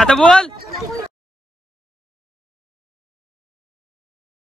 आता बोल.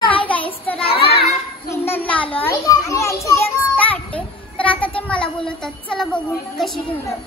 Hi guys, तर आज इंदनला आलो आणि यांची गेम स्टार्ट आहे. तर आता ते मला बोलवतात, चला बघू कशी खेळतात.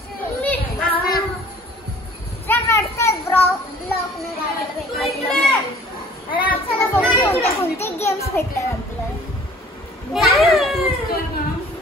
चला बघू कोणते गेम्स भेटतात आपल्याला.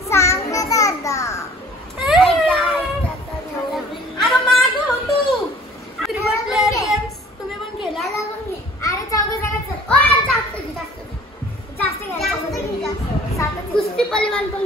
सांग ना दादा. तुम्ही पण केला. अरे कुस्ती पहलवान पण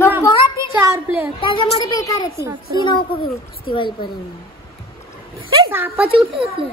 नको. 4 प्लेयर त्याच्यामध्ये बेकार येते. ती नको घेऊ कुस्ती पहलवान. सापाची उठली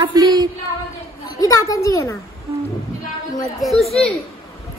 आपली ही दातांची घे ना.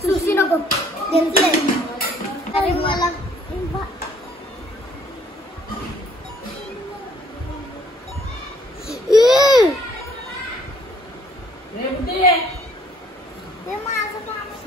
सुशी नको घेतले. अरे मला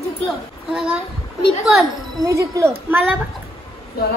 जिंकलो. मी जिंकलो. मला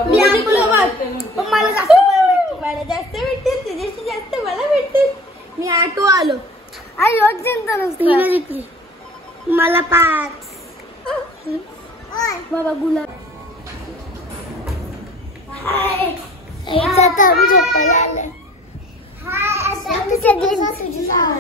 मी जिंकलो पण मला जास्त भेटतील. त्याच्याशी जास्त मला भेटतील. मी 8 आलो. आई रोज जिंकतो. 3 जिंकली. मला 5. बाबा गुलाब. हाय झोपायला आले.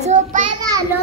झोपायला आलो.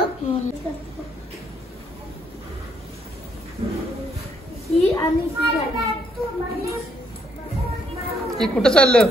ही आणि ती कुठं चाललं.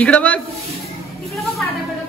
इकडे बघ. इकडे बघ दादाकडे.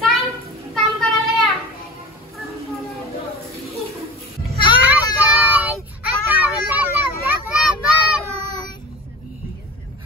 सांग काम करायला या.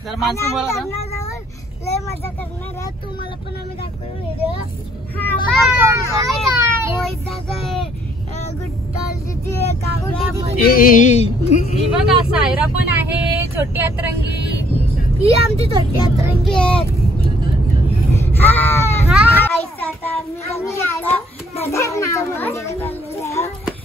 जरा माणसं बोला ना. लय मजा करणार आहे. तुम्हाला पण आम्ही दाखवू व्हिडिओ. ही बघा सायरा पण आहे. छोटी अतरंगी. ही आमची छोटी अतरंगी आहे.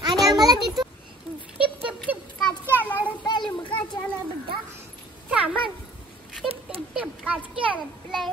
आणि आम्हाला तिथून टिप टिप टिप काचके आला लिंबूकाचे आला बुड्ढा सामान. टिप टिप टिप काचके आला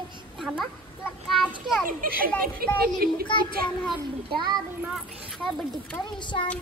थांबा. काचके आला लिंबूकाचे आला बुड्ढा बीमार है बुड्ढी परेशान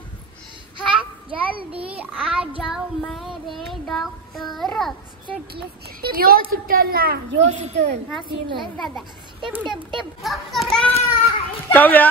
है. जल्दी आ जाओ मेरे डॉक्टर. यो सुटल ना. यो सुटल. हा सुटल दादा. Tip tip tip Kavya.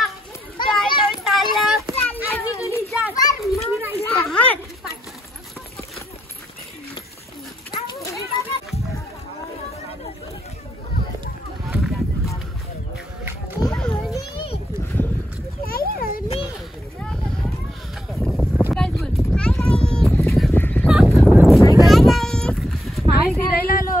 फिरायला आलो.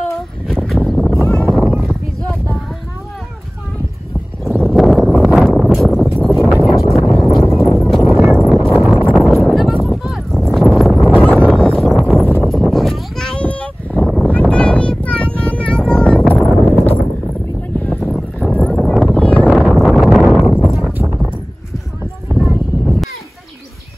भिजू आता.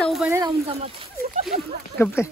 उभं राहून जमत. कपडे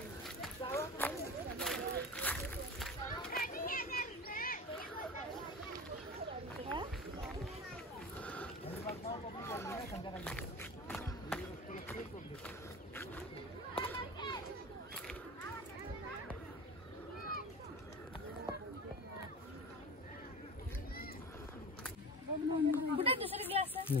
कुठे दुसरी ग्लास आहे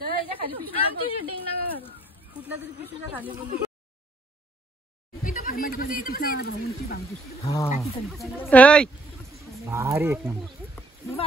तर याच्या खाली पिशवी आमची शूटिंग ना कुठला तरी पिशवीच्या खाली बोलली. हा भारी एक नंबर. तर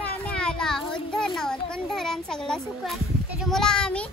आम्ही आलो आहोत धरणावर, पण धरण सगळं सुकलं त्याच्यामुळे आम्ही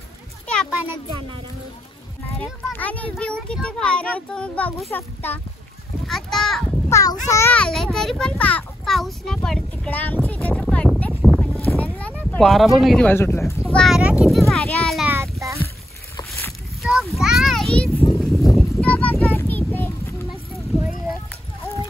त्या पाण्यात जाणार आहोत. आणि व्ह्यू किती भारी आहे तुम्ही बघू शकता. आता पावसाळा आलाय तरी पण पाऊस नाही पडत तिकडं, आमच्या इथे तर पडते पण उन्हाळ्याला नाही पडत. वारा बघ ना किती भारी सुटलाय. वारा किती भारी आलाय आता. तो गाईज तो बघा तिथे मस्त होळी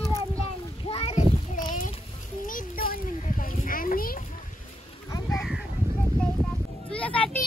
बांधली आणि घर तिकडे. मी 2 मिनिटं पाहिजे आणि तुझ्यासाठी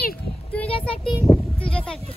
तुझ्यासाठी तुझ्यासाठी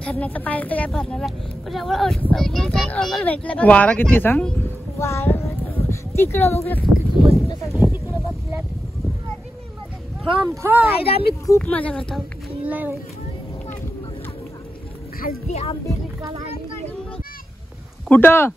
धरणाचं पाणी तर काय भरणार नाही पण एवढं भेटलं. वारा किती सांग. वारा तिकडं बघू तिकडं बसल्यात. आम्ही खूप मजा करतो. खालती आंबे विकायला आले. कुठं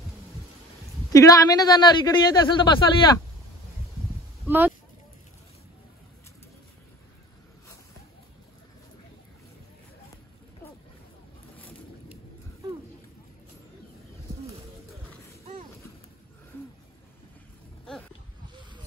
तिकडं आम्ही नाही जाणार. इकडे येत असेल तर बसायला या. मग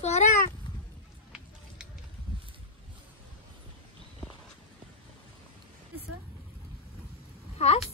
स्वरा हास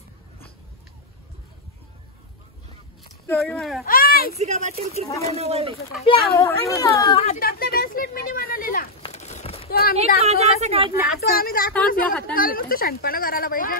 शानपणा करायला पाहिजे.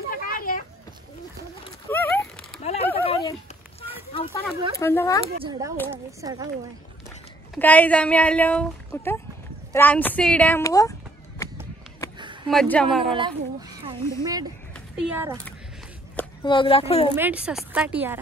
गाईज आम्ही आलो कुठं रानसी डॅम व मज्जा मारायला. हँडमेड टियारा बघ दाखव. हँडमेड सस्ता टियारा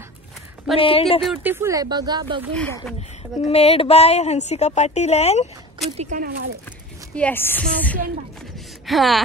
पण किती ब्युटिफुल आहे बघा. बघून जा तुम्ही. Made by Hansika Patil and Kritika नावाले. येस. हा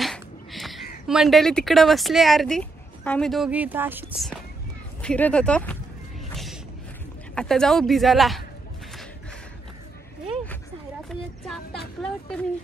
मंडळी तिकडं बसले अर्धी. आम्ही दोघी इथं अशीच फिरत होतो. आता जाऊ भिजायला. चाप टाकलं वाटतं मी.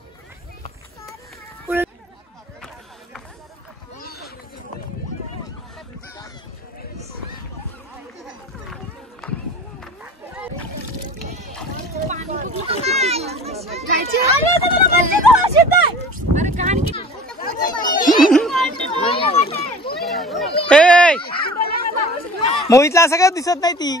मोहितला असं काय दिसत नाही ती.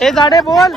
हे झाडे बोल.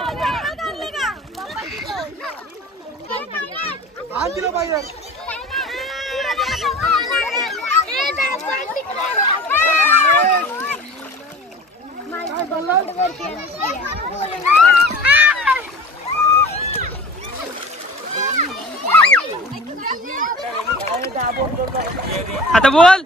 आता बोल.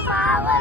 मावला